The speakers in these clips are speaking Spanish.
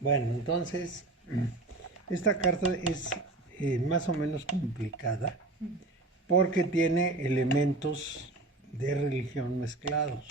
Bueno, entonces, esta carta es más o menos complicada porque tiene elementos de religión mezclados.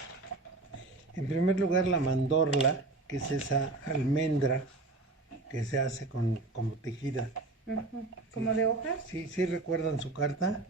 En primer lugar, la mandorla, que es esa almendra que se hace como tejida. ¿Como de hojas? Sí, sí recuerdan su carta.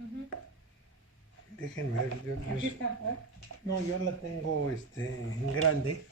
Déjenme ver. Aquí está, ¿eh? No, yo la tengo en grande.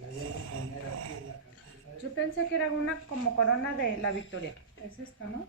La voy a poner aquí en la carpeta. Yo pensé que era una como corona de la Victoria. Es esta, ¿no?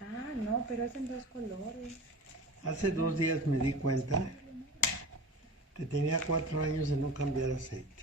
Ah, no, pero es en dos colores. Hace 2 días me di cuenta que tenía 4 años de no cambiar aceite.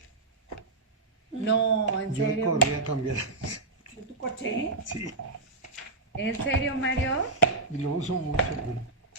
No, ¿en Yo serio? corrí a cambiar aceite. ¿De tu coche? Sí, ¿En serio, Mario? y lo uso mucho.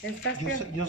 ¿Estás Yo, que... yo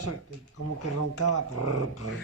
como que roncaba.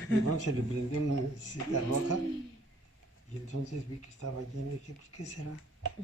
Y entonces le prendí una cita roja y entonces vi que estaba lleno y dije, pues ¿qué será?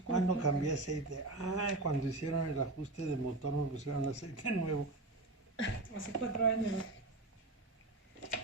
¿Cuándo cambié aceite? Ah, cuando hicieron el ajuste de motor me pusieron aceite nuevo. Hace 4 años.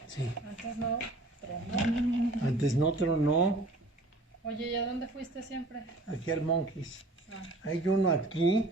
Sí. Antes no tronó. Antes no tronó. Oye, ¿y a dónde fuiste siempre? Aquí al Monkeys. Ah, Hay uno aquí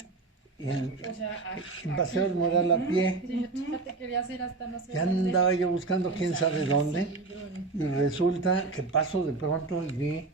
o sea, en Paseo del Moral a pie. sí, tú ya te querías ir hasta no sé Ya dónde. andaba yo buscando quién sabe dónde. Isidro, Y resulta que paso de pronto y vi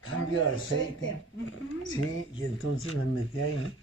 cambio de aceite. Sí, y entonces me metí ahí.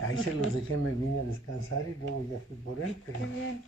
Ahí se los dejé, me vine a descansar y luego ya fui por él. Pero Qué bien.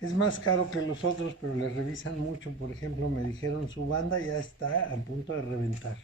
es más caro que los otros, pero le revisan mucho. Por ejemplo, me dijeron su banda ya está a punto de reventar,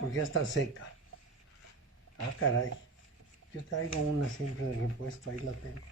porque ya está seca. Ah, caray. Yo traigo una siempre de repuesto, ahí la tengo.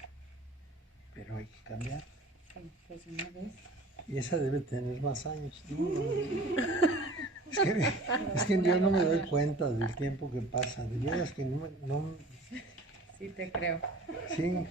Pero hay que cambiar. Pues una vez. Y esa debe tener más años. Es que yo no me doy cuenta del tiempo que pasa. De veras que Sí, te creo. sí,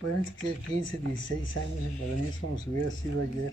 pueden ser 15, 16 años y para mí es como si hubiera sido ayer.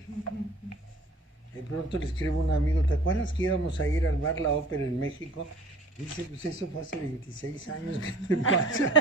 De pronto le escribo a un amigo, ¿te acuerdas que íbamos a ir al bar La Ópera en México? Dice, pues eso fue hace 26 años, ¿qué te pasa?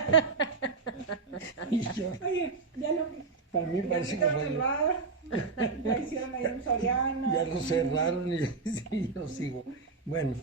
Y yo, Oye, ya lo para mí parece que quitaron fue el ayer. bar, ya hicieron ahí un Soriano. Ya lo cerraron y sí, yo sigo. Bueno,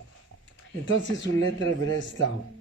entonces su letra hebrea es Tau.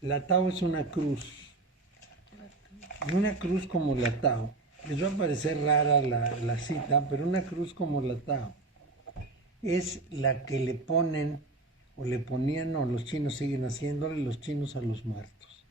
La Tau es una cruz. Y una cruz como la Tau. Les va a parecer rara la cita, pero una cruz como la Tau es la que le ponen o le ponían, o los chinos siguen haciéndole, los chinos a los muertos.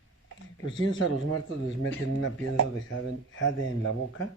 Los chinos a los muertos les meten una piedra de jade en la boca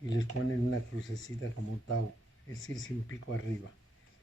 y les ponen una crucecita como Tau, es decir, sin pico arriba.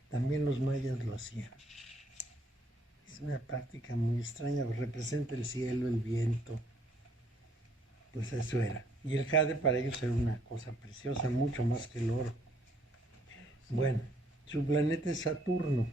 También los mayas lo hacían. Es una práctica muy extraña, representa el cielo, el viento. Pues eso era. Y el jade para ellos era una cosa preciosa, mucho más que el oro. Bueno, su planeta es Saturno.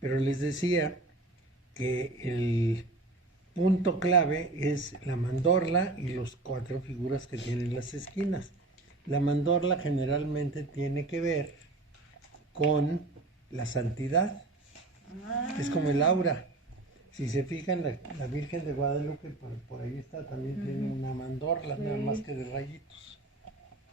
Pero les decía que el punto clave es la mandorla y las 4 figuras que tienen las esquinas. La mandorla generalmente tiene que ver con la santidad. Es como el aura. Si se fijan, la Virgen de Guadalupe, por ahí está, también tiene una mandorla, nada más que de rayitos.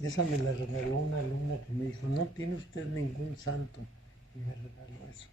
Esa me la regaló una alumna que me dijo, no tiene usted ningún santo. Y me regaló eso.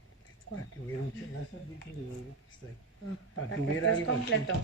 Para que hubiera un esa Virgen de Guadalupe que está ahí. Para que hubiera estés algo aquí. completo.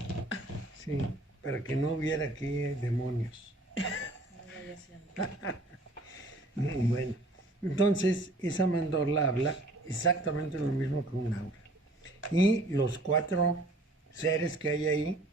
Sí, para que no hubiera aquí demonios. Bueno, entonces esa mandorla habla exactamente lo mismo que un aura. Y los 4 seres que hay ahí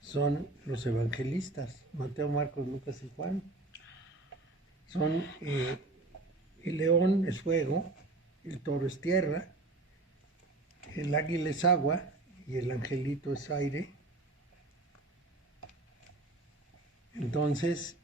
son los evangelistas, Mateo, Marcos, Lucas y Juan. Son el león es fuego, el toro es tierra, el águila es agua y el angelito es aire. Entonces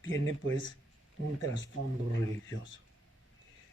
tiene pues un trasfondo religioso.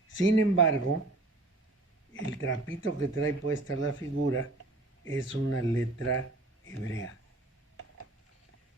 Sin embargo, el trapito que trae puesta la figura es una letra hebrea.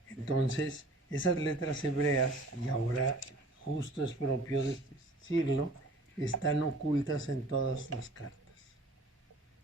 Entonces, esas letras hebreas, y ahora justo es propio decirlo, están ocultas en todas las cartas.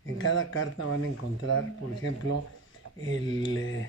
En cada carta van a encontrar, por ejemplo, el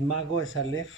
mago es Aleph.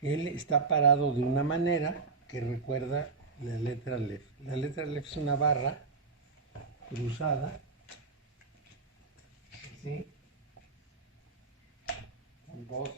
Él está parado de una manera que recuerda la letra Aleph. La letra Aleph es una barra cruzada, ¿sí? Con dos.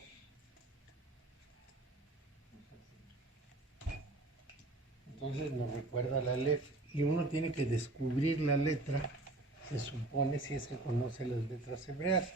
Entonces nos recuerda la Aleph y uno tiene que descubrir la letra, se supone, si es que conoce las letras hebreas.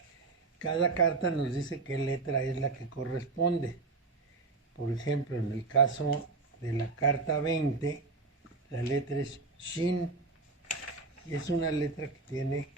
Cada carta nos dice qué letra es la que corresponde. Por ejemplo, en el caso de la carta 20, la letra es Shin y es una letra que tiene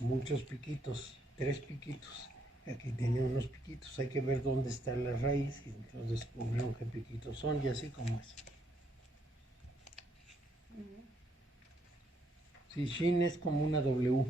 muchos piquitos, 3 piquitos. Aquí tiene unos piquitos, hay que ver dónde está la raíz y entonces descubrimos qué piquitos son y así como es. Si Shin es como una W,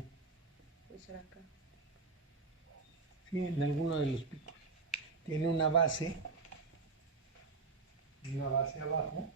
Pues será acá. sí, en alguno de los picos. Tiene una base abajo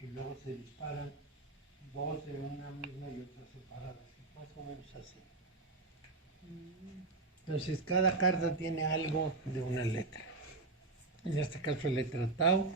y luego se disparan dos de una misma y otra separada, más o menos así. Entonces cada carta tiene algo de una letra. En este caso letra Tau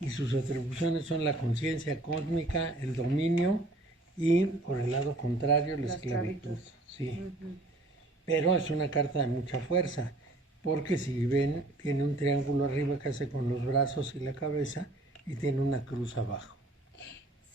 y sus atribuciones son la conciencia cósmica, el dominio y por el lado contrario la esclavitud. Sí. Pero es una carta de mucha fuerza, porque si ven, tiene un triángulo arriba que hace con los brazos y la cabeza y tiene una cruz abajo.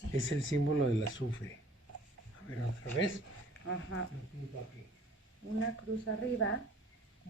Sí. Es el símbolo del azufre. A ver, otra vez. Ajá. Lo pinto aquí. Una cruz arriba.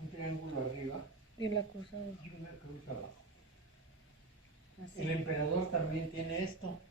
Un triángulo arriba. Y la cruz abajo. Y una cruz abajo. Así. El emperador también tiene esto.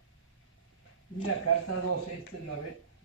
Y la carta 12, esta es la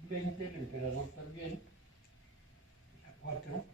20, el emperador también. La 4.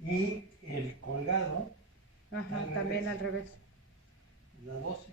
Y el colgado. Ajá, también al revés. La 12.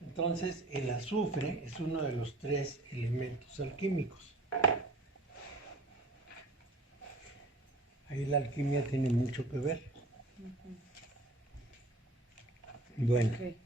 Entonces, el azufre es uno de los 3 elementos alquímicos. Ahí la alquimia tiene mucho que ver. Bueno, Okay.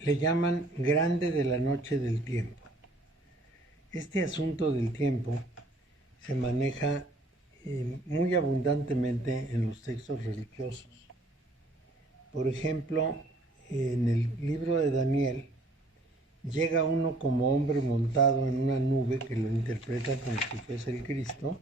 Le llaman grande de la noche del tiempo. Este asunto del tiempo se maneja muy abundantemente en los textos religiosos. Por ejemplo, en el libro de Daniel, llega uno como hombre montado en una nube que lo interpreta como si fuese el Cristo,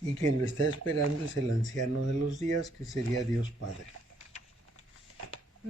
y quien lo está esperando es el anciano de los días, que sería Dios Padre.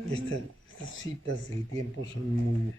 Estas citas del tiempo son muy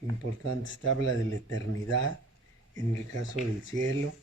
importantes. Te habla de la eternidad, en el caso del cielo.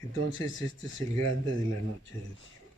Entonces, este es el grande de la noche del tiempo.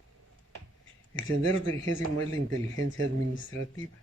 El sendero 30 es la inteligencia administrativa.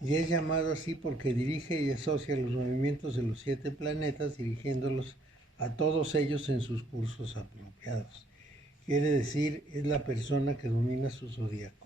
Y es llamado así porque dirige y asocia los movimientos de los 7 planetas, dirigiéndolos a todos ellos en sus cursos apropiados. Quiere decir, es la persona que domina su zodíaco.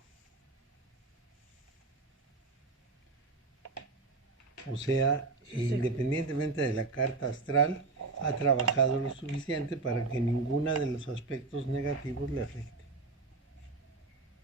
O sea, independientemente de la carta astral, ha trabajado lo suficiente para que ninguno de los aspectos negativos le afecte.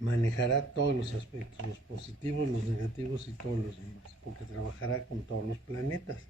Manejará todos los aspectos, los positivos, los negativos y todos los demás, porque trabajará con todos los planetas.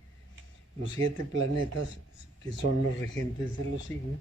Los 7 planetas, que son los regentes de los signos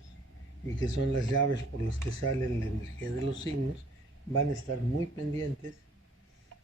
y que son las llaves por las que sale la energía de los signos, van a estar muy pendientes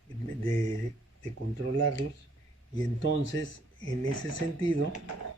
de controlarlos, y entonces, en ese sentido,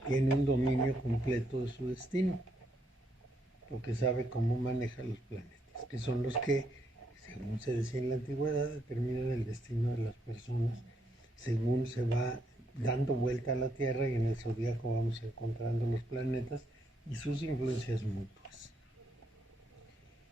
tiene un dominio completo de su destino, porque sabe cómo maneja los planetas, que son los que, según se decía en la antigüedad, determinan el destino de las personas, según se va dando vuelta a la Tierra, y en el zodíaco vamos encontrando los planetas y sus influencias mutuas.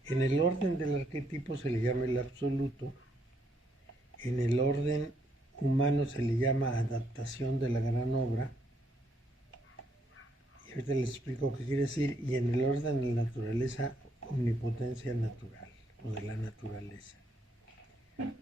En el orden del arquetipo se le llama el absoluto. En el orden humano se le llama adaptación de la gran obra. Y ahorita les explico qué quiere decir. Y en el orden de la naturaleza, omnipotencia natural, o de la naturaleza.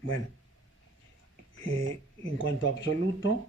Bueno, en cuanto a absoluto,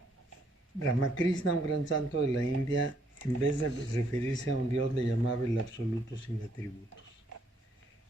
Ramakrishna, un gran santo de la India, en vez de referirse a un dios, le llamaba el absoluto sin atributos.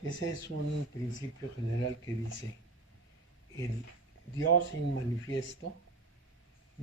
Ese es un principio general que dice: el Dios inmanifiesto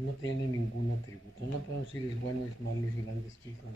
no tiene ningún atributo. No podemos decir es bueno, es malo, es grande, es chico.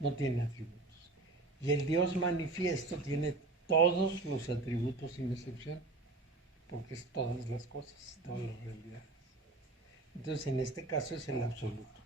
No tiene atributos. Y el Dios manifiesto tiene todos los atributos sin excepción, porque es todas las cosas, todas las realidades. Entonces, en este caso es el absoluto.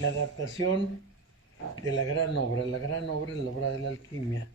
La adaptación de la gran obra es la obra de la alquimia,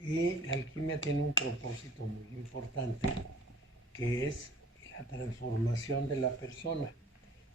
y la alquimia tiene un propósito muy importante, que es la transformación de la persona.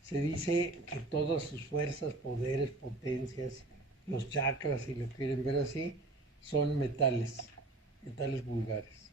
Se dice que todas sus fuerzas, poderes, potencias, los chakras, si lo quieren ver así, son metales vulgares.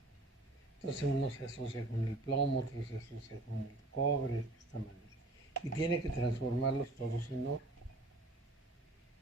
Entonces uno se asocia con el plomo, otro se asocia con el cobre, de esta manera. Y tiene que transformarlos todos en oro.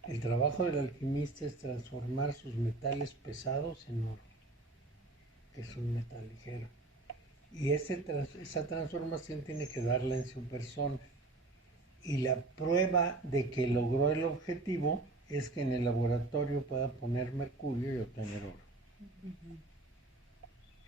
El trabajo del alquimista es transformar sus metales pesados en oro, que es un metal ligero. Y esa transformación tiene que darla en su persona. Y la prueba de que logró el objetivo es que en el laboratorio pueda poner mercurio y obtener oro.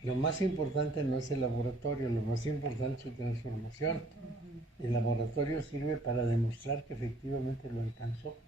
Lo más importante no es el laboratorio, lo más importante es su transformación. El laboratorio sirve para demostrar que efectivamente lo alcanzó.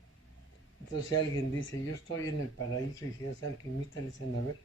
Entonces si alguien dice, yo estoy en el paraíso, y si es alquimista le dicen, a ver,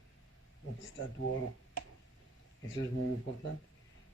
¿dónde está tu oro? Eso es muy importante.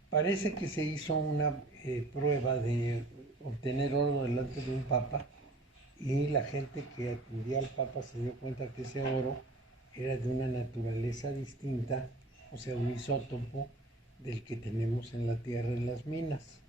Parece que se hizo una prueba de obtener oro delante de un papa, y la gente que atendía al papa se dio cuenta que ese oro era de una naturaleza distinta, o sea, un isótopo del que tenemos en la tierra en las minas.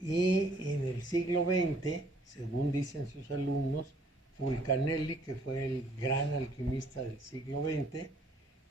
Y en el siglo XX, según dicen sus alumnos, Fulcanelli, que fue el gran alquimista del siglo XX,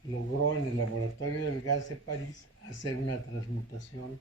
logró en el laboratorio del gas de París hacer una transmutación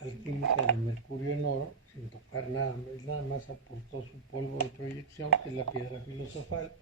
alquímica de mercurio en oro sin tocar nada más aportó su polvo de proyección, que es la piedra filosofal.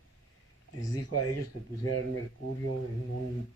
Les dijo a ellos que pusieran mercurio en un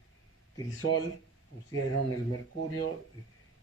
crisol, pusieron el mercurio,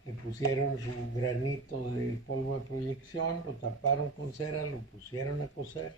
le pusieron su granito de polvo de proyección, lo taparon con cera, lo pusieron a cocer.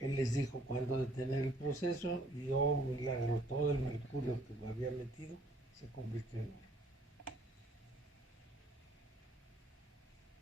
Él les dijo cuándo detener el proceso, y milagro, todo el mercurio que lo había metido se convirtió en oro.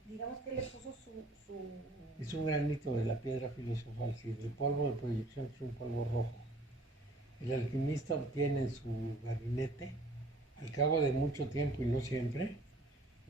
Digamos que le puso Es un granito de la piedra filosofal, sí, el polvo de proyección es un polvo rojo. El alquimista obtiene en su gabinete, al cabo de mucho tiempo y no siempre,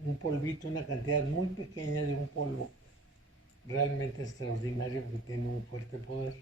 un polvito, una cantidad muy pequeña de un polvo, realmente extraordinario, porque tiene un fuerte poder,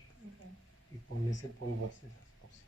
y con ese polvo hace esas cosas.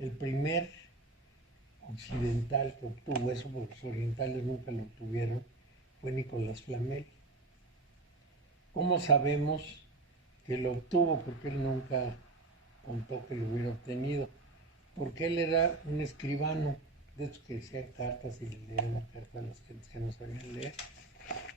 El primer occidental que obtuvo eso, porque los orientales nunca lo obtuvieron, fue Nicolás Flamel. ¿Cómo sabemos que lo obtuvo? Porque él nunca contó que lo hubiera obtenido. Porque él era un escribano, de esos que decían cartas y le leían las cartas a las gentes que no sabían leer.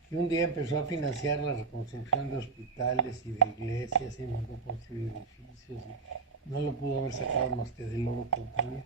Y un día empezó a financiar la reconstrucción de hospitales y de iglesias, y mandó construir edificios. Y no lo pudo haber sacado más que del oro que obtenía.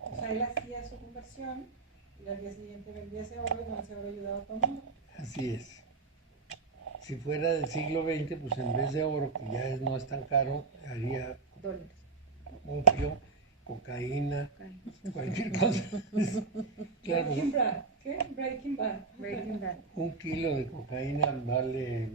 O sea, él hacía su conversión y al día siguiente vendía ese oro y con ese oro ayudaba a todo el mundo. Así es. Si fuera del siglo XX, pues en vez de oro, que ya no es tan caro, haría Dólares. opio, cocaína, cualquier cosa. Claro, Breaking Bad. ¿Qué? Breaking Bad. Breaking Bad. un kilo de cocaína vale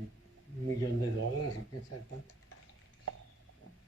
$1,000,000 o quién sabe cuánto.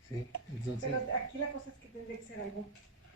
Sí, entonces, Pero aquí la cosa es que tendría que ser algo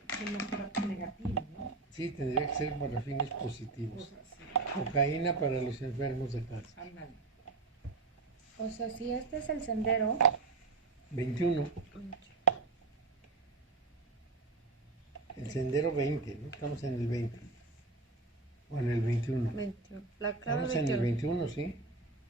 que no fuera negativo, ¿no? sí, tendría que ser para fines positivos. O sea, sí. Cocaína para los enfermos de cáncer. Ándale. O sea, si este es el sendero, 21. El sendero 20, ¿no? Estamos en el 20. O en el 21. 21. La clave Estamos en el 21, ¿sí?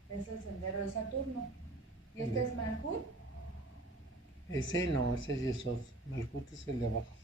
es el sendero de Saturno. ¿Y este es Malhut? Ese no, ese es Yesod. Malhut es el de abajo.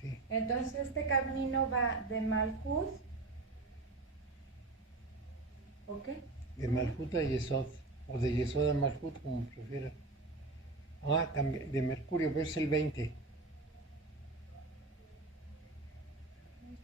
Sí. Entonces este camino va de Malhut. ¿Ok? De Malhut a Yesod. O de Yesod a Malhut, como prefieran. De Mercurio, pero es el 20.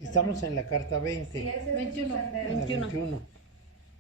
Estamos en la carta 20. Sí, ese es 21. su sendero. En la 21.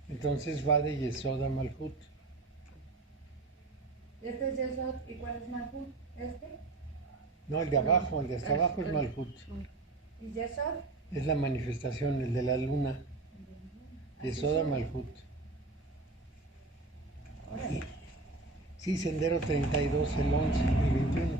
Entonces va de Yesod a Malhut. Este es Yesod. ¿Y cuál es Malhut? ¿Este? No, el de abajo, el de hasta abajo es Malhut. ¿Y Yesod? Es la manifestación, el de la luna, Yesoda Malhut. Órale. Sí, Sendero 32, el 11, el 21.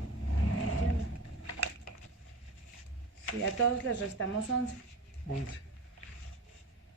Sí, a todos les restamos 11. 11.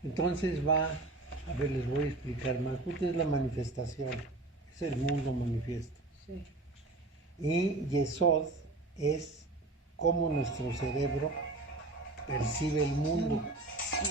Entonces va, a ver, les voy a explicar. Malhut es la manifestación, es el mundo manifiesto. Sí. Y Yesod es cómo nuestro cerebro percibe el mundo,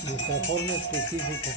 nuestra forma específica.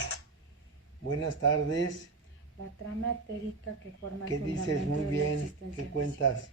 Buenas tardes. La trama etérica que forma el ¿Qué dices? fundamento Muy de la bien. existencia ¿Qué cuentas?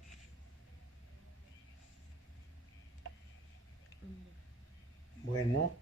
Bueno,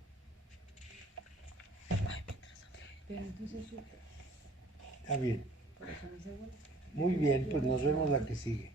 Pero entonces sube. está bien. Por eso me dice, bueno, Muy bien, pues nos vemos la que sigue.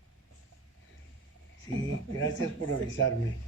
Sí, gracias por avisarme.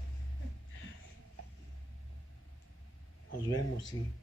Nos vemos, sí.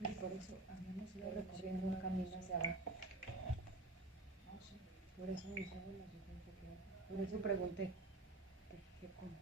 pero por eso habíamos ido recorriendo un camino hacia abajo. Por eso mis abuelos dijeron que por eso pregunté. Que cómo.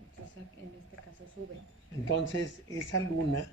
Entonces en este caso sube. Entonces, esa luna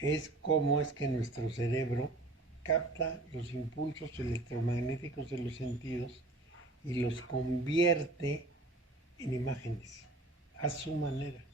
es cómo es que nuestro cerebro capta los impulsos electromagnéticos de los sentidos y los convierte en imágenes a su manera.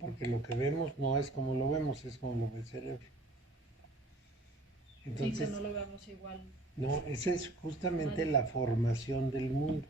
Porque lo que vemos no es como lo vemos, es como lo ve el cerebro. Entonces, sí, que no lo veamos igual. no, esa es justamente la formación del mundo.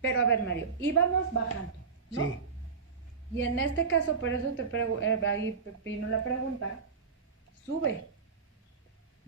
Pero a ver, Mario, íbamos bajando, ¿no? Sí, Y en este caso, por eso te ahí vino la pregunta, sube,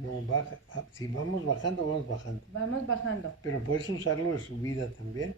no baja. Si vamos bajando, vamos bajando. vamos bajando. Pero puedes usarlo de subida también.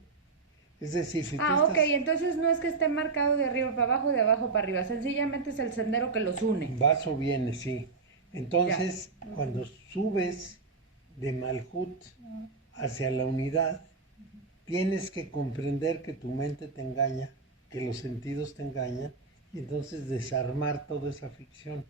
Es decir, si tú Ah, ok, estás... entonces no es que esté marcado de arriba para abajo, de abajo para arriba, sencillamente es el sendero que los une. Vas o vienes, sí. Entonces, cuando subes de Malhut hacia la unidad, tienes que comprender que tu mente te engaña, que los sentidos te engañan, y entonces desarmar toda esa ficción.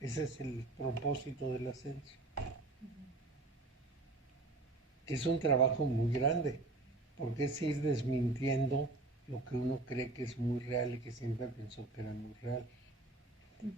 Ese es el propósito del ascenso. Es un trabajo muy grande, porque es ir desmintiendo lo que uno cree que es muy real y que siempre pensó que era muy real.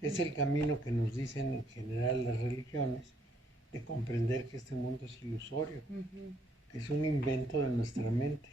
Es el camino que nos dicen en general las religiones, de comprender que este mundo es ilusorio, que es un invento de nuestra mente.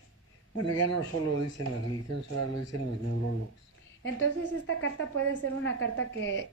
Bueno, ya no solo lo dicen las religiones, ahora lo dicen los neurólogos. Entonces esta carta puede ser una carta que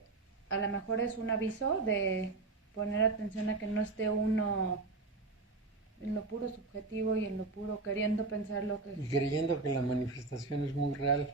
a lo mejor es un aviso de poner atención a que no esté uno en lo puro subjetivo y en lo puro queriendo pensar lo que... Y creyendo que la manifestación es muy real,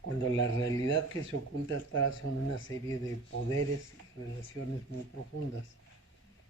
cuando la realidad que se oculta atrás son una serie de poderes y relaciones muy profundas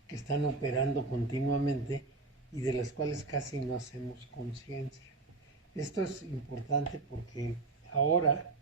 que están operando continuamente y de las cuales casi no hacemos conciencia. Esto es importante porque ahora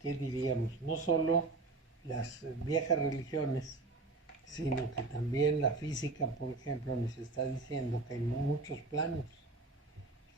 ¿qué diríamos? No solo las viejas religiones, sino que también la física, por ejemplo, nos está diciendo que hay muchos planos,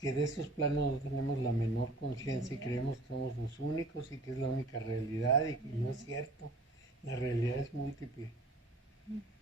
que de esos planos no tenemos la menor conciencia y creemos que somos los únicos y que es la única realidad y que no es cierto. La realidad es múltiple.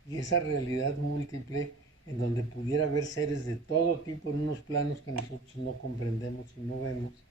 Y esa realidad múltiple, en donde pudiera haber seres de todo tipo en unos planos que nosotros no comprendemos y no vemos,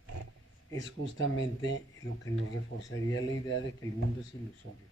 es justamente lo que nos reforzaría la idea de que el mundo es ilusorio.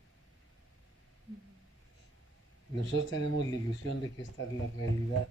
Nosotros tenemos la ilusión de que esta es la realidad,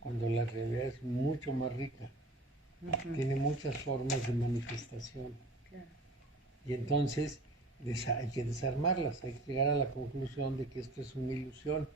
cuando la realidad es mucho más rica, tiene muchas formas de manifestación. Claro. Y entonces hay que desarmarlas, hay que llegar a la conclusión de que esto es una ilusión.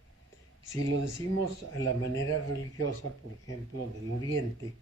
Si lo decimos a la manera religiosa, por ejemplo, del Oriente,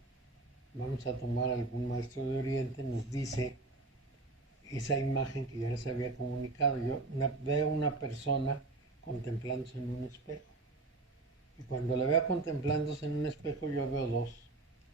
vamos a tomar algún maestro de Oriente, nos dice esa imagen que ya les había comunicado. Yo veo una persona contemplándose en un espejo. Y cuando la veo contemplándose en un espejo, yo veo dos.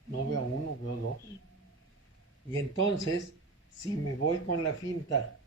No veo uno, veo dos. Y entonces, si me voy con la finta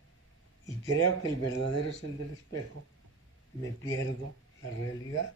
y creo que el verdadero es el del espejo, me pierdo la realidad.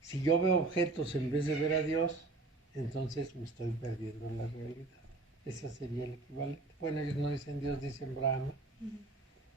Si yo veo objetos en vez de ver a Dios, entonces me estoy perdiendo la realidad. Ese sería el equivalente. Bueno, ellos no dicen Dios, dicen Brahma.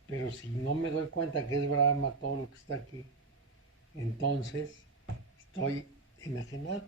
Pero si no me doy cuenta que es Brahma todo lo que está aquí, entonces estoy enajenado.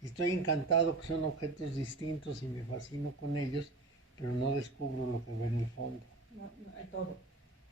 Y estoy encantado que son objetos distintos y me fascino con ellos, pero no descubro lo que ve en el fondo. No, el todo.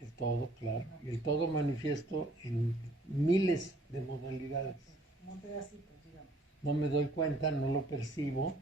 El todo, claro. Y el todo manifiesto en miles de modalidades. Como pedacitos, digamos. No me doy cuenta, no lo percibo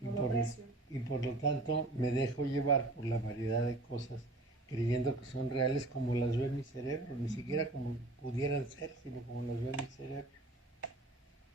No lo aprecio. y por lo tanto me dejo llevar por la variedad de cosas, creyendo que son reales como las ve mi cerebro, ni siquiera como pudieran ser, sino como las ve mi cerebro.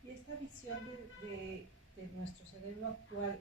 Y esta visión de nuestro cerebro actual,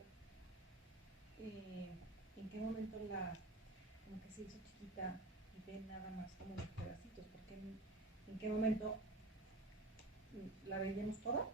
¿en qué momento como que se hizo chiquita y ve nada más como los pedacitos? Porque ¿en qué momento la veíamos toda?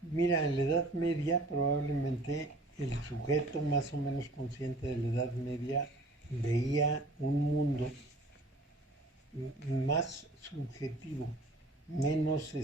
Mira, en la Edad Media probablemente el sujeto más o menos consciente de la Edad Media veía un mundo más subjetivo, menos,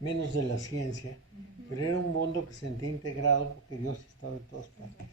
menos de la ciencia, pero era un mundo que se sentía integrado porque Dios estaba en todas partes.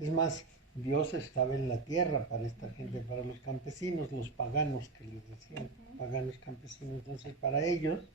Es más, Dios estaba en la tierra para esta gente, para los campesinos, los paganos que les decían, paganos campesinos. Entonces, para ellos,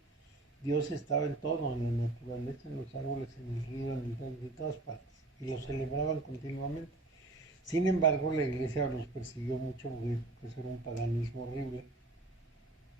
Dios estaba en todo, en la naturaleza, en los árboles, en el río, en todas partes, y lo celebraban continuamente. Sin embargo, la iglesia los persiguió mucho porque eso era un paganismo horrible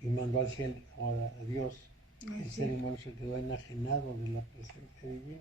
y mandó al cielo a Dios. El ser humano se quedó enajenado de la presencia divina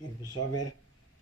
y empezó a ver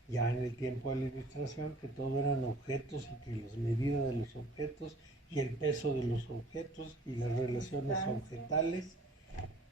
ya en el tiempo de la Ilustración que todo eran objetos y que las medidas de los objetos y el peso de los objetos y las relaciones objetales,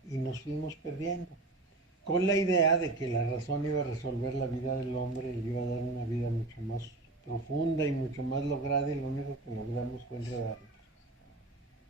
y nos fuimos perdiendo con la idea de que la razón iba a resolver la vida del hombre y le iba a dar una vida mucho más profunda y mucho más lograda, y lo único que logramos fue enredarnos.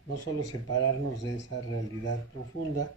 No solo separarnos de esa realidad profunda,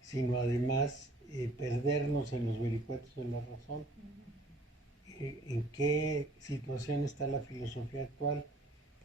sino además perdernos en los vericuetos de la razón. ¿En qué situación está la filosofía actual?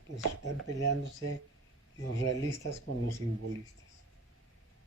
Pues están peleándose los realistas con los simbolistas.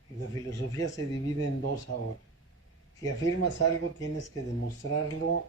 Y la filosofía se divide en dos ahora. Si afirmas algo, tienes que demostrarlo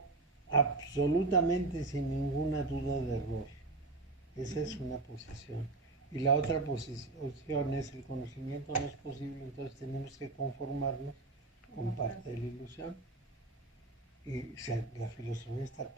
absolutamente sin ninguna duda de error. Esa es una posición. Y la otra posición es: el conocimiento no es posible, entonces tenemos que conformarnos con parte de la ilusión. Y la filosofía está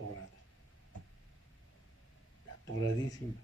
atoradísima.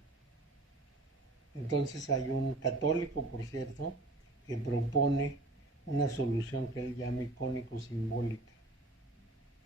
Entonces hay un católico, por cierto, que propone una solución que él llama icónico-simbólica.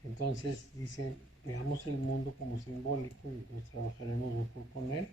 Entonces dice, veamos el mundo como simbólico y nos trabajaremos mejor con él.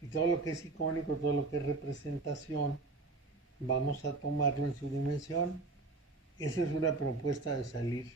Y todo lo que es icónico, todo lo que es representación, vamos a tomarlo en su dimensión. Esa es una propuesta de salir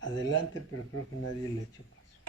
adelante, pero creo que nadie le ha hecho caso.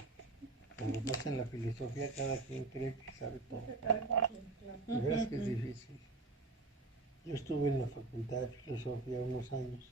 Cuando pasa en la filosofía, cada quien cree que sabe todo. De veras que es difícil. Yo estuve en la Facultad de Filosofía unos años.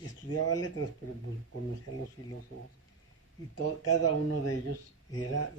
Estudiaba letras, pero pues conocía a los filósofos. Y cada uno de ellos era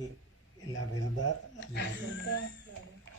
la verdad.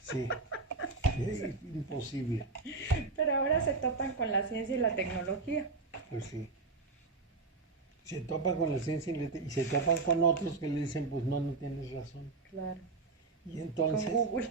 Sí, es imposible. Pero ahora se topan con la ciencia y la tecnología. Pues sí. Se topan con la ciencia y se topan con otros que le dicen, pues no tienes razón. Claro. Y entonces, Con Google.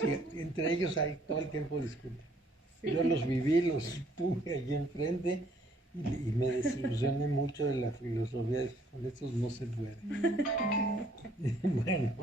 sí, todo el tiempo discuten. Sí. Yo los viví, los tuve allí enfrente y me desilusioné mucho de la filosofía. Con estos no se puede. Bueno,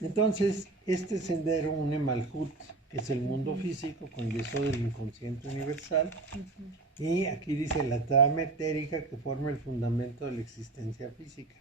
entonces este sendero une Malhut, que es el mundo físico, con Yesod del inconsciente universal. Y aquí dice la trama etérica que forma el fundamento de la existencia física.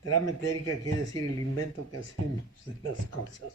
Trama etérica quiere decir el invento que hacemos de las cosas.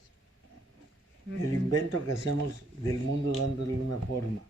El invento que hacemos del mundo dándole una forma.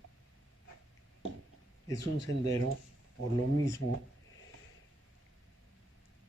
Es un sendero, por lo mismo,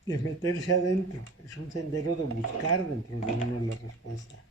de meterse adentro. Es un sendero de buscar dentro de uno la respuesta.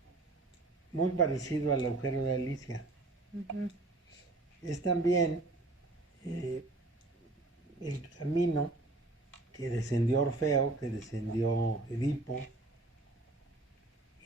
Muy parecido al agujero de Alicia. Es también el camino que descendió Orfeo, que descendió Edipo,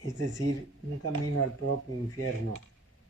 es decir, un camino al propio infierno,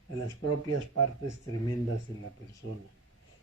a las propias partes tremendas de la persona.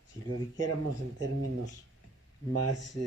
Si lo dijéramos en términos más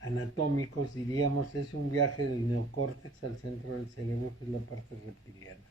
anatómicos, diríamos es un viaje del neocórtex al centro del cerebro, que es la parte reptiliana.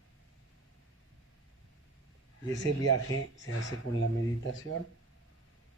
Y ese viaje se hace con la meditación.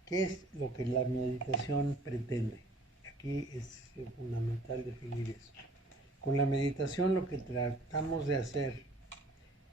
¿Qué es lo que la meditación pretende? Aquí es fundamental definir eso. Con la meditación lo que tratamos de hacer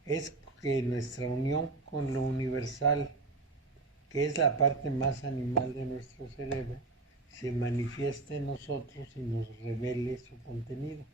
es que nuestra unión con lo universal, que es la parte más animal de nuestro cerebro, se manifieste en nosotros y nos revele su contenido.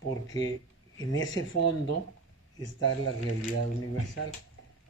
Porque en ese fondo está la realidad universal.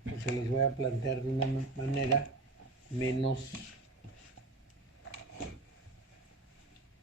Pues se los voy a plantear de una manera menos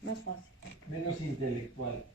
Más fácil. intelectual.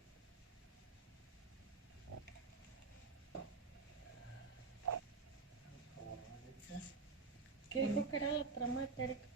¿Qué dijo que era la trama etérica?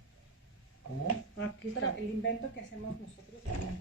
¿Cómo? Aquí Pero está. el invento que hacemos nosotros también.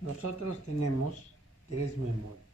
Nosotros tenemos 3 memorias.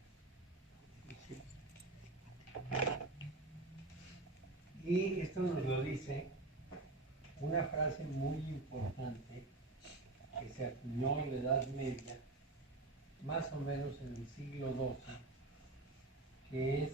Y esto nos lo dice una frase muy importante que se acuñó en la Edad Media, más o menos en el siglo XII, que es: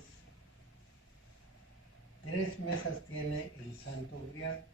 3 mesas tiene el Santo Grial,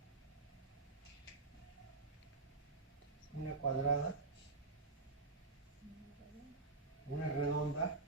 una cuadrada, una redonda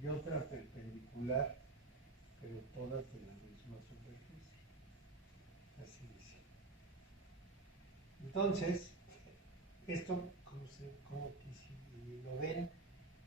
y otra perpendicular, pero todas de la misma superficie. Así dice. Entonces, esto, como si lo ven,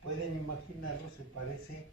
pueden imaginarlo, se parece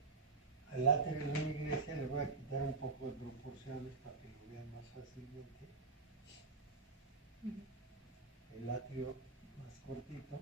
al atrio de una iglesia. Les voy a quitar un poco de proporciones para que lo vean más fácilmente. El atrio más cortito.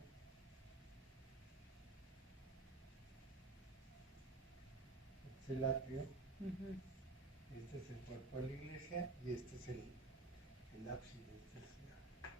Este es el atrio. Este es el cuerpo de la iglesia y este es el ábside, este es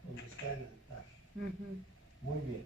donde está el altar. Muy bien.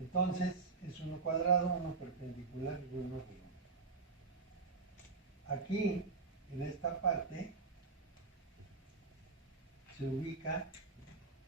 Entonces es uno cuadrado, uno perpendicular y uno redondo. Aquí, en esta parte, se ubica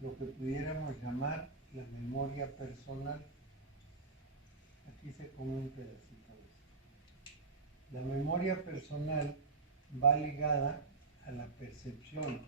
lo que pudiéramos llamar la memoria personal. Aquí se come un pedacito de esto. La memoria personal va ligada a la percepción.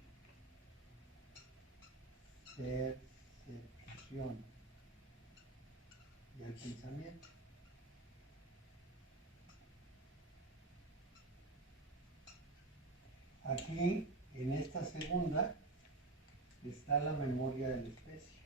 Y al pensamiento. Aquí, en esta segunda, está la memoria de la especie.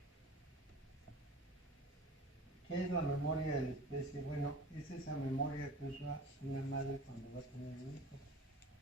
¿Qué es la memoria de la especie? Bueno, es esa memoria que usa una madre cuando va a tener un hijo.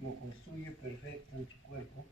Lo construye perfecto en su cuerpo,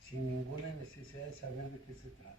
sin ninguna necesidad de saber de qué se trata.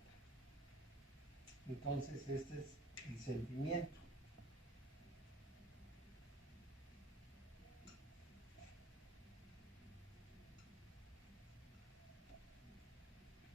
Entonces, este es el sentimiento.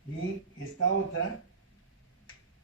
Y esta otra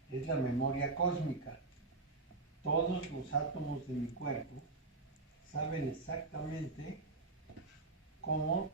es la memoria cósmica. Todos los átomos de mi cuerpo saben exactamente cómo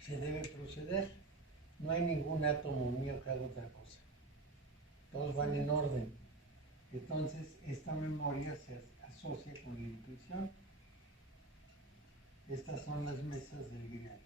se debe proceder. No hay ningún átomo mío que haga otra cosa. Todos van en orden. Entonces, esta memoria se asocia con la intuición. Estas son las mesas del Grial.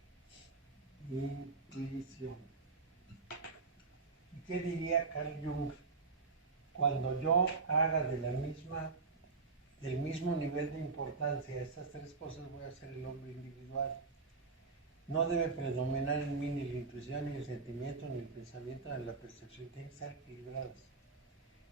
Intuición. ¿Y qué diría Carl Jung? Cuando yo haga del mismo nivel de importancia estas 3 cosas, voy a ser el hombre individual. No debe predominar en mí ni la intuición, ni el sentimiento, ni el pensamiento, ni la percepción. Tienen que estar equilibradas.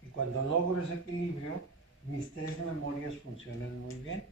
Y cuando logro ese equilibrio, mis 3 memorias funcionan muy bien.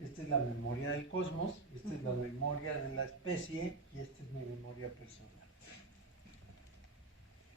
Esta es la memoria del cosmos, esta es la memoria de la especie y esta es mi memoria personal.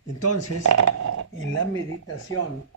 Entonces, en la meditación,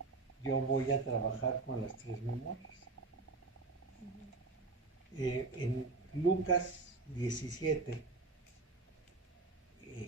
yo voy a trabajar con las 3 memorias. En Lucas 17,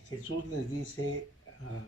Jesús les dice a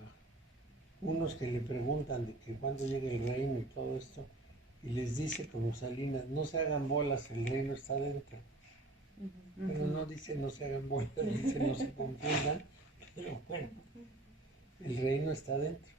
unos que le preguntan de que cuándo llega el reino y todo esto, y les dice como Salinas: no se hagan bolas, el reino está dentro. Pero no dice no se hagan bolas, dice no se confundan, pero bueno, el reino está dentro.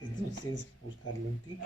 Entonces tienes que buscarlo en ti.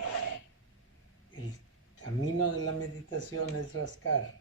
El camino de la meditación es rascar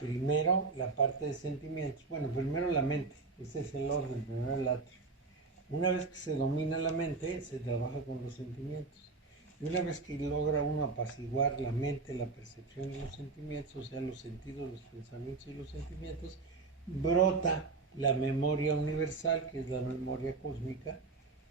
Primero la parte de sentimientos. Bueno, primero la mente. Ese es el orden, primero el atrio. Una vez que se domina la mente, se trabaja con los sentimientos. Y una vez que logra uno apaciguar la mente, la percepción y los sentimientos, o sea, los sentidos, los pensamientos y los sentimientos, brota la memoria universal, que es la memoria cósmica,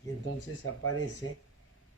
y entonces aparece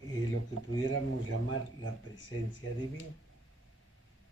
lo que pudiéramos llamar la presencia divina,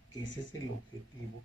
que ese es el objetivo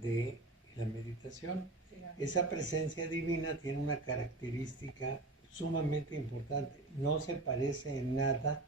de la meditación. Esa presencia divina tiene una característica sumamente importante. No se parece en nada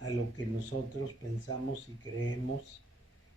a lo que nosotros pensamos y creemos,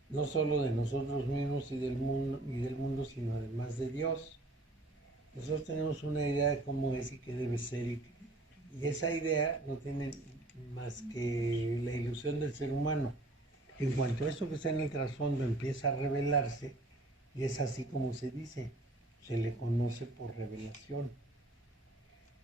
no solo de nosotros mismos y del mundo, sino además de Dios. Nosotros tenemos una idea de cómo es y qué debe ser, y esa idea no tiene más que la ilusión del ser humano. En cuanto a esto que está en el trasfondo empieza a revelarse, y es así como se dice, se le conoce por revelación.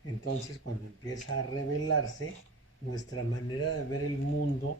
Entonces, cuando empieza a revelarse, nuestra manera de ver el mundo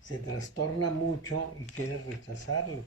se trastorna mucho y quiere rechazarlo.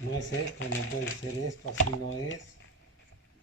No es esto, no puede ser esto, así no es.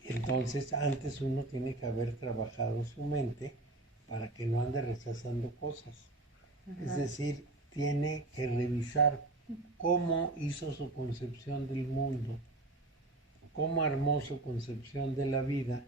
Entonces, antes uno tiene que haber trabajado su mente para que no ande rechazando cosas. Es decir, tiene que revisar cómo hizo su concepción del mundo, cómo armó su concepción de la vida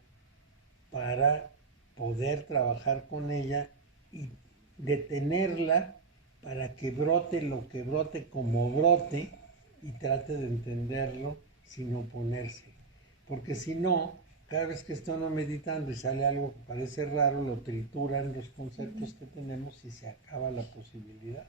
para poder trabajar con ella y detenerla para que brote lo que brote como brote y trate de entenderlo sin oponerse. Porque si no, cada vez que está uno meditando y sale algo que parece raro, lo trituran los conceptos que tenemos y se acaba la posibilidad.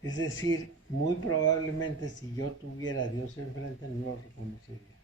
Es decir, muy probablemente si yo tuviera a Dios enfrente no lo reconocería.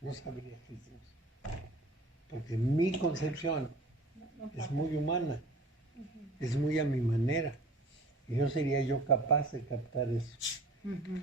No sabría que es Dios. Porque mi concepción es muy humana, es muy a mi manera. Y no sería yo capaz de captar eso.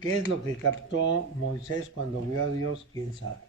¿Qué es lo que captó Moisés cuando vio a Dios? ¿Quién sabe?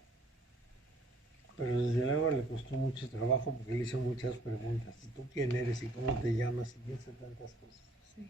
Pero desde luego le costó mucho trabajo porque le hizo muchas preguntas. ¿Y tú quién eres? ¿Y cómo te llamas? Y piensa tantas cosas. Sí.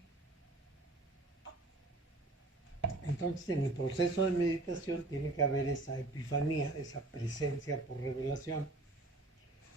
Entonces, en el proceso de meditación tiene que haber esa epifanía, esa presencia por revelación.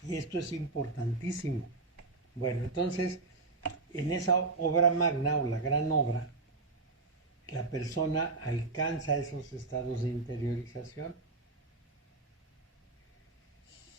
Y esto es importantísimo. Bueno, entonces, en esa obra magna o la gran obra, la persona alcanza esos estados de interiorización.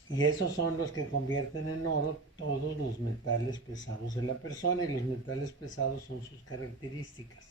Y esos son los que convierten en oro todos los metales pesados de la persona, y los metales pesados son sus características.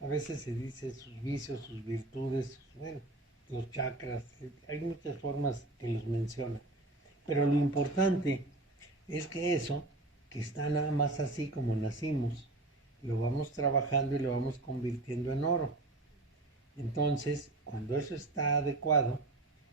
A veces se dice sus vicios, sus virtudes, bueno, los chakras, hay muchas formas que los mencionan. Pero lo importante es que eso, que está nada más así como nacimos, lo vamos trabajando y lo vamos convirtiendo en oro. Entonces, cuando eso está adecuado,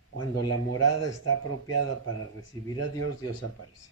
cuando la morada está apropiada para recibir a Dios, Dios aparece.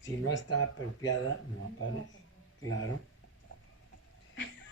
Si no está apropiada, no aparece. Claro.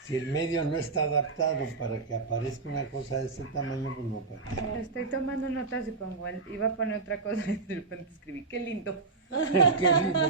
Si el medio no está adaptado para que aparezca una cosa de ese tamaño, pues no aparece. Estoy tomando notas y pongo, iba a poner otra cosa y de repente escribí, qué lindo. Qué lindo.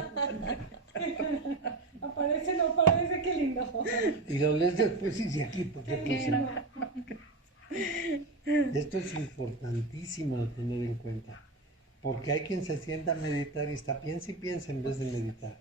Aparece, no aparece, qué lindo. Y lo lees después y dice aquí, ¿por qué puse? Esto es importantísimo de tener en cuenta, porque hay quien se sienta a meditar y está piensa y piensa en vez de meditar.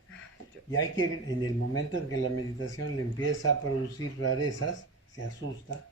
Y hay quien en el momento en que la meditación le empieza a producir rarezas, se asusta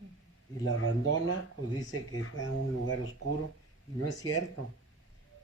y la abandona o dice que fue a un lugar oscuro, y no es cierto.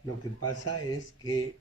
Lo que pasa es que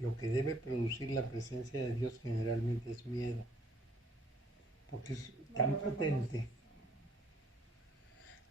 lo que debe producir la presencia de Dios generalmente es miedo, porque es tan potente.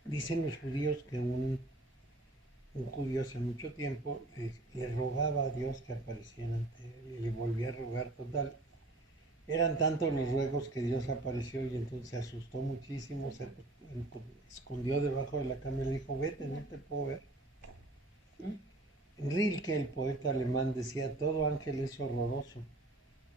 Dicen los judíos que un judío hace mucho tiempo le rogaba a Dios que apareciera ante él y le volvía a rogar total. Eran tantos los ruegos que Dios apareció y entonces se asustó muchísimo, se escondió debajo de la cama y le dijo, vete, no te puedo ver. Rilke, el poeta alemán, decía, todo ángel es horroroso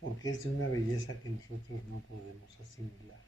porque es de una belleza que nosotros no podemos asimilar.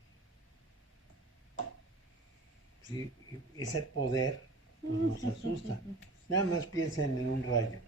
Sí, ese poder pues, nos asusta. Nada más piensen en un rayo.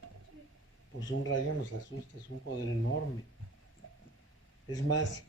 Pues un rayo nos asusta, es un poder enorme. Es más,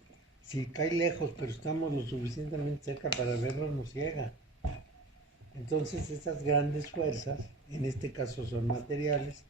Si cae lejos, pero estamos lo suficientemente cerca para verlo, nos ciega. Entonces estas grandes fuerzas, en este caso son materiales,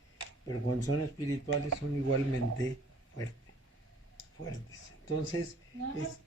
pero cuando son espirituales son igualmente fuertes. Entonces, Nada más,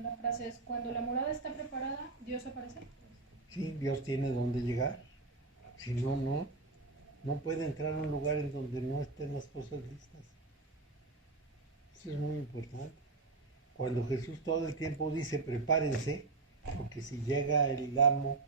la frase es, cuando la morada está preparada, Dios aparece. sí, Dios tiene dónde llegar. Si no, no puede entrar a un lugar en donde no estén las cosas listas. Eso es muy importante. Cuando Jesús todo el tiempo dice prepárense, porque si llega el amo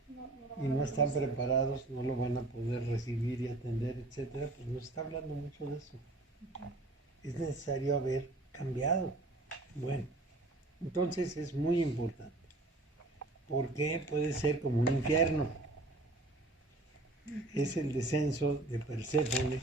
y no están preparados, no lo van a poder recibir y atender, etcétera, pues nos está hablando mucho de eso. Es necesario haber cambiado. Bueno, entonces es muy importante, porque puede ser como un infierno. Es el descenso de Perséfone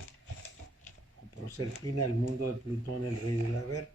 o Proserpina al mundo de Plutón, el rey del Averno.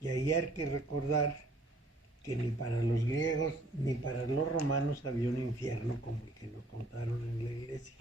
Y ahí hay que recordar que ni para los griegos ni para los romanos había un infierno como el que nos contaron en la iglesia.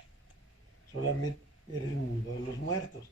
Solamente era el mundo de los muertos.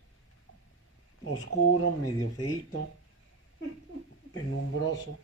Oscuro, medio feíto, penumbroso,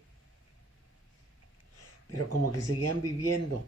pero como que seguían viviendo.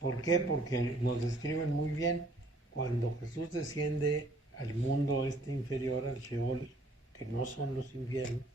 ¿Por qué? Porque nos describen muy bien cuando Jesús desciende al mundo este inferior, al Sheol, que no son los infiernos,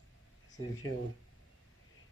es el Sheol.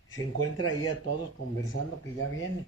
Se encuentra ahí a todos conversando que ya viene,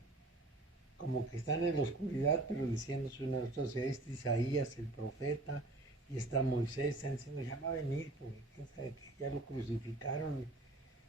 como que están en la oscuridad, pero diciéndose una vez, o sea, este Isaías, el profeta, y está Moisés, están diciendo, ya va a venir, porque quién sabe que ya lo crucificaron.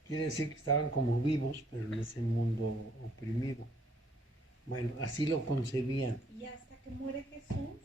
Quiere decir que estaban como vivos, pero en ese mundo oprimido. Bueno, así lo concebían. Y hasta que muere Jesús,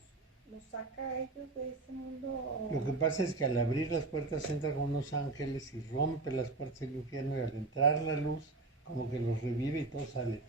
los saca a ellos de ese mundo. Lo que pasa es que al abrir las puertas entra con unos ángeles y rompe las puertas del infierno, y al entrar la luz como que los revive y todos salen.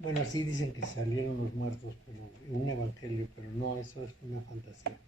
Bueno, así dicen que salieron los muertos, pero un evangelio, pero no, eso es una fantasía.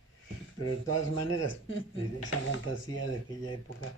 Pero de todas maneras, de esa fantasía de aquella época,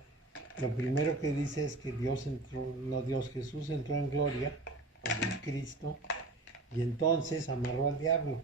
lo primero que dice es que Jesús entró en gloria como Cristo, y entonces amarró al diablo.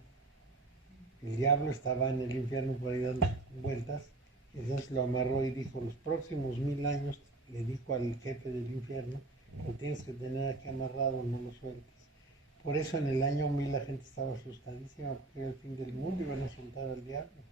El diablo estaba en el infierno por ahí dando vueltas, y entonces lo amarró y dijo, los próximos 1000 años, le dijo al jefe del infierno, lo tienes que tener aquí amarrado, no lo sueltes. Por eso en el año 1000 la gente estaba asustadísima, porque era el fin del mundo y iban a soltar al diablo.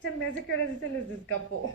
Se me hace que ahora sí se les escapó.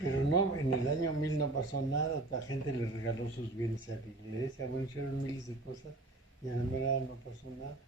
Pero no, en el año 1000 no pasó nada, la gente le regaló sus bienes a la iglesia, bueno, hicieron miles de cosas y en la verdad no pasó nada.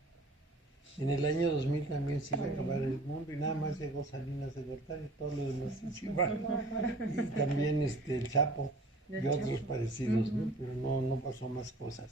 En el año 2000 también se iba a acabar el mundo y nada más llegó Salinas de Gortari y todo lo demás se iba. Y también el Chapo y otros parecidos, ¿no? Pero no pasó más cosas.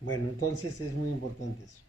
Bueno, entonces es muy importante eso.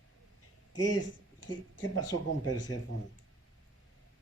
¿Qué pasó con Perséfone?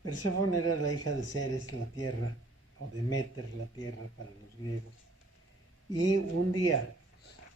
Perséfone era la hija de Ceres, la tierra, o Deméter, la tierra para los griegos. Y un día,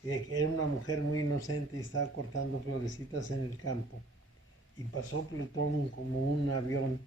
era una mujer muy inocente y estaba cortando florecitas en el campo, y pasó Plutón como un avión,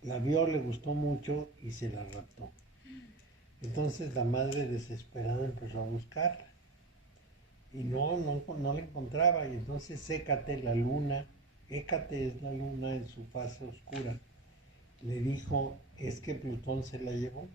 la vio, le gustó mucho y se la raptó. Entonces la madre desesperada empezó a buscarla, y no la encontraba, y entonces Hécate, la luna, Hécate es la luna en su fase oscura, le dijo, es que Plutón se la llevó.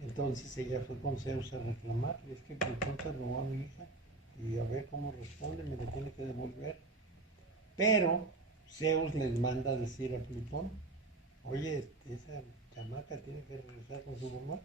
Entonces ella fue con Zeus a reclamarle, es que Plutón se robó a mi hija, y a ver cómo responde, me la tiene que devolver. Pero Zeus les manda a decir a Plutón, oye, esa chamaca tiene que regresar con su mamá.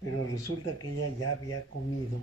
Pero resulta que ella ya había comido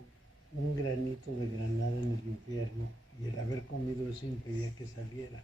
un granito de granada en el infierno, y el haber comido eso impedía que saliera.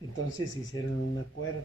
Entonces hicieron un acuerdo.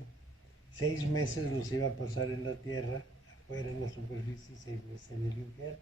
6 meses los iba a pasar en la tierra, afuera en la superficie, y 6 meses en el infierno,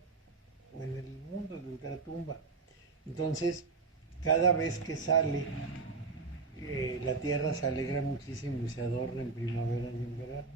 o en el mundo de ultratumba. Entonces, cada vez que sale, la tierra se alegra muchísimo y se adorna en primavera y en verano.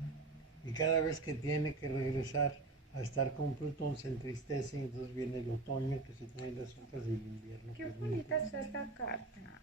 Y cada vez que tiene que regresar a estar con Plutón se entristece, y entonces viene el otoño, que se traen las hojas del invierno. Qué bonita está esta carta.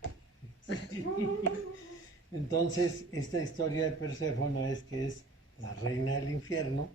Entonces, esta historia de Perséfone es que es la reina del infierno,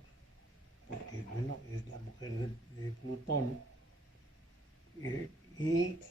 porque, bueno, es la mujer de Plutón,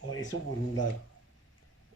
o eso por un lado,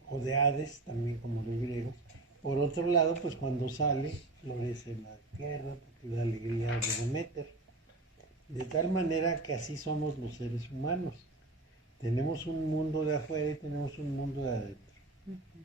o de Hades, también como los griegos, Por otro lado, pues cuando sale, florece la tierra, porque es la alegría de Deméter. De tal manera que así somos los seres humanos. Tenemos un mundo de afuera y tenemos un mundo de adentro.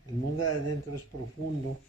El mundo de adentro es profundo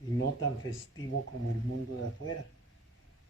y no tan festivo como el mundo de afuera.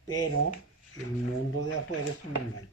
Pero el mundo de afuera es un engaño.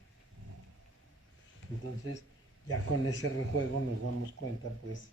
Entonces, ya con ese rejuego nos damos cuenta, pues,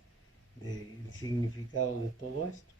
del significado de todo esto.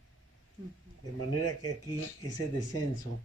De manera que aquí ese descenso,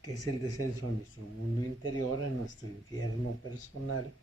que es el descenso a nuestro mundo interior, a nuestro infierno personal,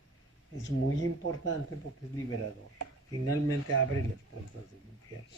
es muy importante porque es liberador. Finalmente abre las puertas del infierno.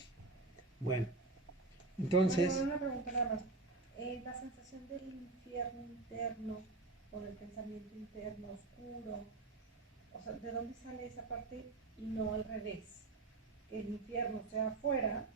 Bueno, entonces... Bueno, una pregunta nada más. La sensación del infierno interno o del pensamiento interno oscuro, o sea, ¿de dónde sale esa parte y no al revés? Que el infierno sea afuera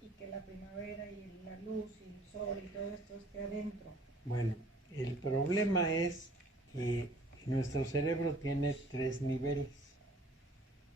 y que la primavera y la luz y el sol y todo esto esté adentro. Bueno, el problema es que nuestro cerebro tiene 3 niveles.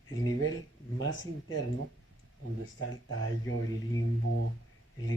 El nivel más interno, donde está el tallo, el limbo, el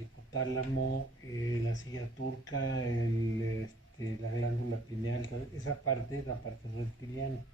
hipotálamo, la silla turca, la glándula pineal, esa parte es la parte reptiliana.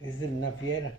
Es de una fiera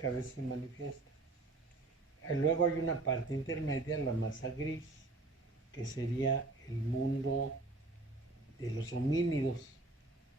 que a veces se manifiesta. Luego hay una parte intermedia, la masa gris, que sería el mundo de los homínidos,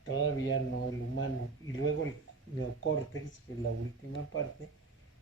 todavía no el humano. Y luego el neocórtex, que es la última parte,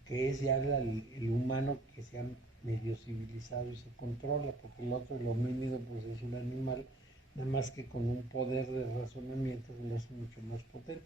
que es ya el humano que se ha medio civilizado y se controla, porque el otro, el homínido, pues es un animal, nada más que con un poder de razonamiento que lo hace mucho más potente.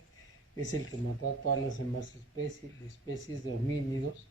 Es el que mató a todas las demás especies de homínidos.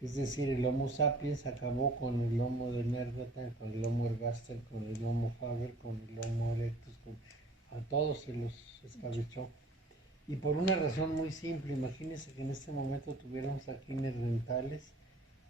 Es decir, el Homo sapiens acabó con el Homo de Neanderthal, con el Homo ergaster, con el Homo faber, con el Homo erectus, a todos se los escabechó. Y por una razón muy simple, imagínense que en este momento tuviéramos aquí neandertales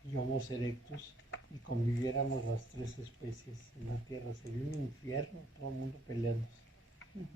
y Homo erectus y conviviéramos las 3 especies en la Tierra. Sería un infierno, todo el mundo peleándose.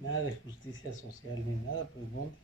Nada de justicia social ni nada, pues ¿dónde?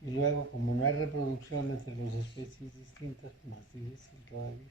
Y luego, como no hay reproducción entre las especies distintas, más difícil todavía.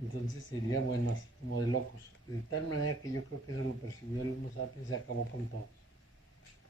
Entonces sería bueno, así como de locos. De tal manera que yo creo que eso lo percibió el Homo sapiens y se acabó con todos.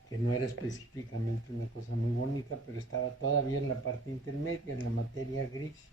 Que no era específicamente una cosa muy bonita, pero estaba todavía en la parte intermedia, en la materia gris.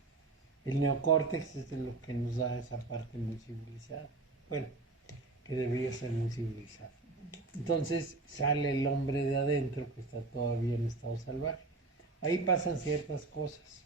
El neocórtex es de lo que nos da esa parte muy civilizada. Bueno, que debería ser muy civilizada. Entonces sale el hombre de adentro que está todavía en estado salvaje. Ahí pasan ciertas cosas.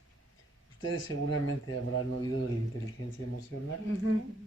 Ustedes seguramente habrán oído de la inteligencia emocional.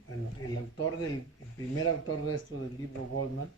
Bueno, el primer autor de esto del libro, Goldman,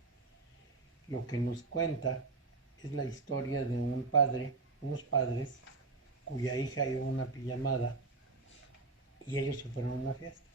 lo que nos cuenta es la historia de unos padres cuya hija iba a una pijamada y ellos se fueron a una fiesta.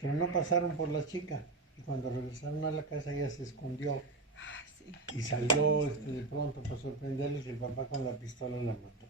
Pero no pasaron por la chica y cuando regresaron a la casa ella se escondió. Y salió de pronto para sorprenderles y el papá con la pistola la mató.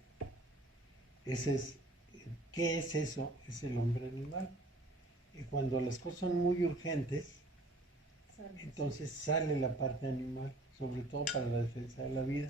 ¿Qué es eso? Es el hombre animal. Y cuando las cosas son muy urgentes, entonces sale la parte animal, sobre todo para la defensa de la vida.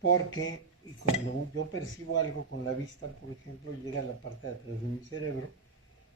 Porque y cuando yo percibo algo con la vista, por ejemplo, llega a la parte de atrás de mi cerebro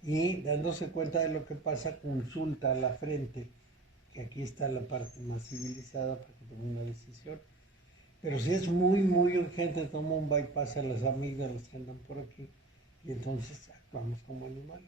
y dándose cuenta de lo que pasa, consulta a la frente, que aquí está la parte más civilizada para que tome una decisión. Pero si es muy, muy urgente, toma un bypass a las amígdalas que andan por aquí y entonces actuamos como animales.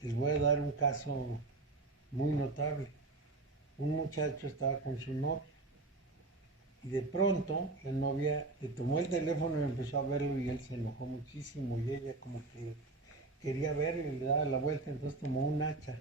Les voy a dar un caso muy notable. Un muchacho estaba con su novia y de pronto la novia le tomó el teléfono y empezó a verlo y él se enojó muchísimo y ella como que quería verlo y le daba la vuelta, entonces tomó un hacha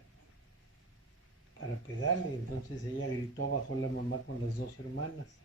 para pegarle. Entonces ella gritó, bajó la mamá con las 2 hermanas.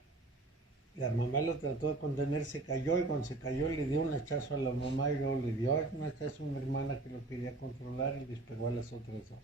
La mamá lo trató de contener, se cayó y cuando se cayó le dio un hachazo a la mamá y luego le dio un hachazo a una hermana que lo quería controlar y les pegó a las otras 2.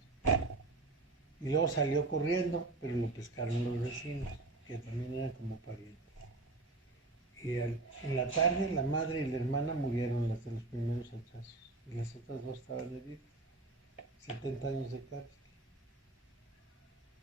Y luego salió corriendo, pero lo pescaron los vecinos, que también eran como parientes. Y en la tarde la madre y la hermana murieron las de los primeros hachazos y las otras 2 estaban heridas. 70 años de cárcel.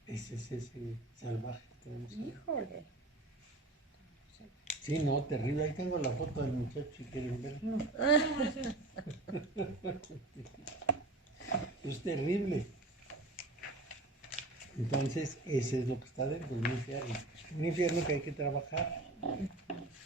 Ese es ese salvaje que tenemos ahí. Híjole. Sí, no, terrible. Ahí tengo la foto del muchacho si quieren ver. No. Es terrible. Entonces, ese es lo que está dentro del infierno. Un infierno que hay que trabajar.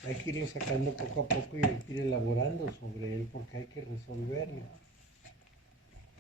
Hay que irlo sacando poco a poco y hay que ir elaborando sobre él porque hay que resolverlo.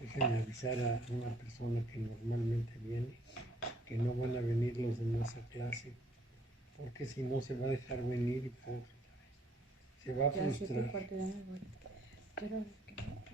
Déjenme avisar a una persona que normalmente viene que no van a venir los demás a clase porque si no se va a dejar venir y se va a Ya 7:15 frustrar. ya me voy. Quiero que no.